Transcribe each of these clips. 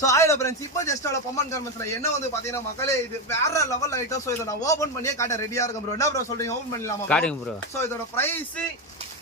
So ஆயில friends இப்போ just Bomman கார்மெண்ட்ஸ்ல என்ன வந்து பாத்தீங்கன்னா மக்களே இது வேற லெவல் ஐட்டம். ஸோ இதை நான் ஓபன் பண்ணியே காட்ட ரெடியா இருக்கேன் ப்ரோ. என்ன ப்ரோ சொல்றீங்க, ஓபன் பண்ணலாமா? காட்டுங்க ப்ரோ. ஸோ இதோட பிரைஸ்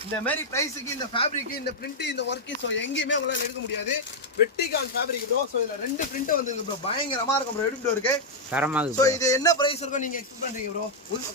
இந்த மாதிரி பிரைஸுக்கு இந்த ஃபேப்ரிக் இந்த பிரிண்ட் இந்த ஒர்க் ஸோ எங்கேயுமே உங்களால் எடுக்க முடியாது. வெட்டிகான் ஃபேப்ரிக் ப்ரோ. ஸோ இதில் 2 பிரிண்ட் வந்து ப்ரோ பயங்கரமா இருக்கும் ப்ரோ. எப்படி ப்ரோ இருக்கு? தரமாக. ஸோ இது என்ன பிரைஸ் இருக்கும் நீங்க எக்ஸ்பெக்ட் பண்றீங்க ப்ரோ?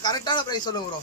கரெக்டான பிரைஸ் சொல்லுங்க ப்ரோ.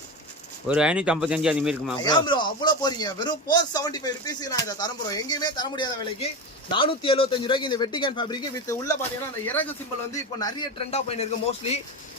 ஒரு 555 அந்த மாதிரி இருக்குமா ஏன் ப்ரோ அவ்வளோ போறீங்க? வெறும் 475 ருபீஸ்க்கு நான் இதை தரம் ப்ரோ. எங்கேயுமே தர முடியாத விலைக்கு 475 ரூபாய்க்கு இந்த வெட்டிகான் ஃபேப்ரிக் வித் உள்ள பாத்தீங்கன்னா அந்த இறகு சிம்பிள் வந்து இப்போ நிறைய ட்ரெண்டா போயின்னு இருக்கு. மோஸ்ட்லி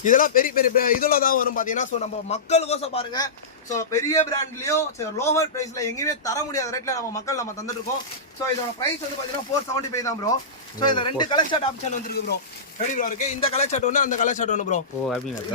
இதெல்லாம் பெரிய பெரிய இதுல தான் வரும் பாத்தீங்கன்னா. ஸோ நம்ம மக்களுக்கோசம் பாருங்க. ஸோ பெரிய பிராண்ட்லயும் லோவர் பிரைஸ்ல எங்கேயுமே தர முடியாத ரேட்ல நம்ம தந்துட்டு இருக்கோம். ஸோ இதோட பிரைஸ் வந்து பாத்தீங்கன்னா 475 தான் ப்ரோ. ஸோ இதுல 2 கலர் ஷார்ட் ஆப்ஷன் வந்துருக்கு ப்ரோ. ரெடி ப்ரோ இருக்கு. இந்த கலர் ஷார்ட் ஒன்று, அந்த கலர் ஷார்ட் ஒன்று ப்ரோ.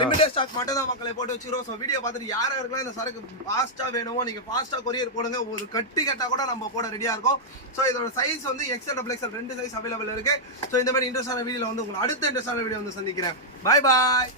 லிமிடெட் ஸ்டாக் மட்டும் தான் மக்களை போட்டு வச்சுக்கிறோம். ஸோ வீடியோ பார்த்துட்டு யாராருக்கெல்லாம் இந்த சரக்கு ஃபாஸ்டா வேணுமோ நீங்க ஃபாஸ்டா கொரியர் போடுங்க. ஒரு கட்டி கட்டா கூட நம்ம போட ரெடியா இருக்கும். ஸோ இதோட சைஸ் வந்து XL XXL 2 சைஸ் அவைலபிள் இருக்கு. ஸோ இந்த மாதிரி இன்ட்ரெஸ்டான வீடியோல வந்து உங்களுக்கு அடுத்த இன்ட்ரெஸ்டான வீடியோ வந்து சந்திக்கிறேன். பாய் பாய்.